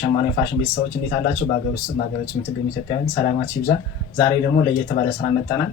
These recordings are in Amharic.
ሸማኔ ፋሽን ቤተሰቦች እንዴት አላችሁ? በአገር ውስጥ በአገር ውጭ የምትገኙ ኢትዮጵያውያን ሰላማችሁ ይብዛ። ዛሬ ደግሞ ለየት ባለ ስራ መጣናል።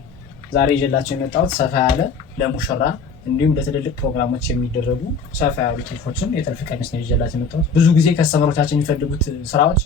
ዛሬ ይዤላችሁ የመጣሁት ሰፋ ያለ ለሙሽራ እንዲሁም ለትልልቅ ፕሮግራሞች የሚደረጉ ሰፋ ያሉ ጥልፎችን የጥልፍ ቀሚስ ነው ይዤላችሁ የመጣሁት። ብዙ ጊዜ ከስተመሮቻችን የሚፈልጉት ስራዎች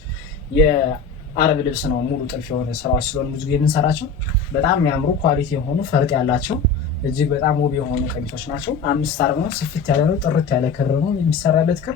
የአረብ ልብስ ነው፣ ሙሉ ጥልፍ የሆነ ስራዎች ስለሆነ ብዙ ጊዜ የምንሰራቸው በጣም የሚያምሩ ኳሊቲ የሆኑ ፈርጥ ያላቸው እጅግ በጣም ውብ የሆኑ ቀሚሶች ናቸው። 5 አርብ ነው፣ ስፍት ያለ ነው፣ ጥርት ያለ ክር ነው የሚሰራበት ክር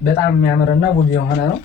በጣም የሚያምርና ውብ የሆነ ነው።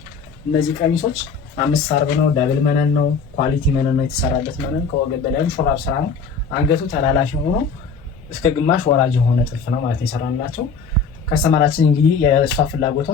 እነዚህ ቀሚሶች 5 አርብ ነው፣ ዳብል መነን ነው፣ ኳሊቲ መነን ነው የተሰራበት መነን። ከወገብ በላይም ሹራብ ስራ ነው። አንገቱ ተላላፊ ሆኖ እስከ ግማሽ ወራጅ የሆነ ጥልፍ ነው ማለት ነው የሰራንላቸው። ከስተመራችን እንግዲህ የእሷ ፍላጎቷ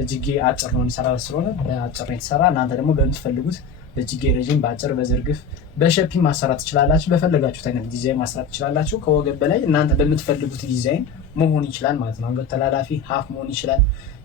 እጅጌ አጭር ነው እንሰራ ስለሆነ በአጭር ነው የተሰራ። እናንተ ደግሞ በምትፈልጉት በእጅጌ ረጅም፣ በአጭር፣ በዝርግፍ፣ በሸፒ ማሰራት ትችላላችሁ። በፈለጋችሁት አይነት ዲዛይን ማሰራት ትችላላችሁ። ከወገብ በላይ እናንተ በምትፈልጉት ዲዛይን መሆን ይችላል ማለት ነው። አንገት ተላላፊ ሀፍ መሆን ይችላል።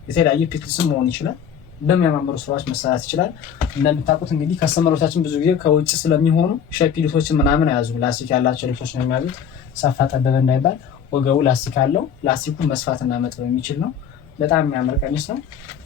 የተለያዩ ፒክልስም መሆን ይችላል። በሚያማምሩ ስራዎች መሰራት ይችላል። እንደምታውቁት እንግዲህ ከስተመሮቻችን ብዙ ጊዜ ከውጭ ስለሚሆኑ ሸፒ ልብሶችን ምናምን አያዙም። ላስቲክ ያላቸው ልብሶች ነው የሚያዙት። ሰፋ ጠበበ እንዳይባል ወገቡ ላስቲክ አለው። ላስቲኩ መስፋትና መጥበብ የሚችል ነው። በጣም የሚያምር ቀሚስ ነው።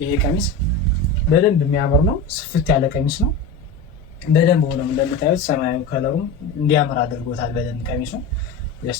ይሄ ቀሚስ በደንብ የሚያምር ነው። ስፍት ያለ ቀሚስ ነው። በደንብ ሆኖ እንደምታዩት ሰማያዊ ከለሩም እንዲያምር አድርጎታል። በደንብ ቀሚሱ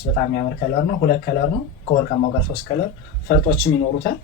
በጣም የሚያምር ከለር ነው። 2 ከለር ነው። ከወርቃማው ጋር 3 ከለር ፈርጦችም ይኖሩታል።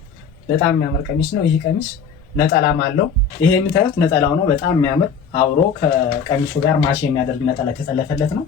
በጣም የሚያምር ቀሚስ ነው። ይህ ቀሚስ ነጠላም አለው። ይሄ የምታዩት ነጠላው ነው። በጣም የሚያምር አብሮ ከቀሚሱ ጋር ማሽ የሚያደርግ ነጠላ የተጠለፈለት ነው።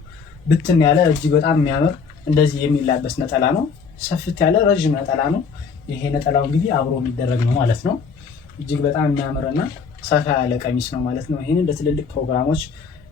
ብትን ያለ እጅግ በጣም የሚያምር እንደዚህ የሚላበስ ነጠላ ነው። ሰፍት ያለ ረጅም ነጠላ ነው። ይሄ ነጠላው እንግዲህ አብሮ የሚደረግ ነው ማለት ነው። እጅግ በጣም የሚያምርና ሰፋ ያለ ቀሚስ ነው ማለት ነው። ይሄንን ለትልልቅ ፕሮግራሞች፣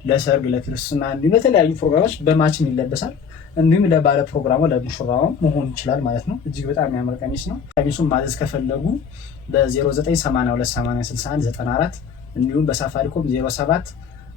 ለሰርግ፣ ለክርስትና እንዲሁም ለተለያዩ ፕሮግራሞች በማችን ይለበሳል። እንዲሁም ለባለ ፕሮግራሙ ለሙሽራው መሆን ይችላል ማለት ነው። እጅግ በጣም የሚያምር ቀሚስ ነው። ቀሚሱን ማዘዝ ከፈለጉ በ0982806194 እንዲሁም በሳፋሪኮም 07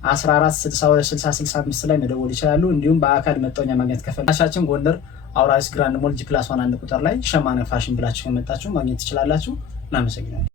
14626065 ላይ መደወል ይችላሉ። እንዲሁም በአካል መጣውኛ ማግኘት ከፈለጋችሁ ጎንደር አውራሪስ ግራንድ ሞል G+1 1 ቁጥር ላይ ሸማኔ ፋሽን ብላችሁ ከመጣችሁ ማግኘት ትችላላችሁ። እናመሰግናለን።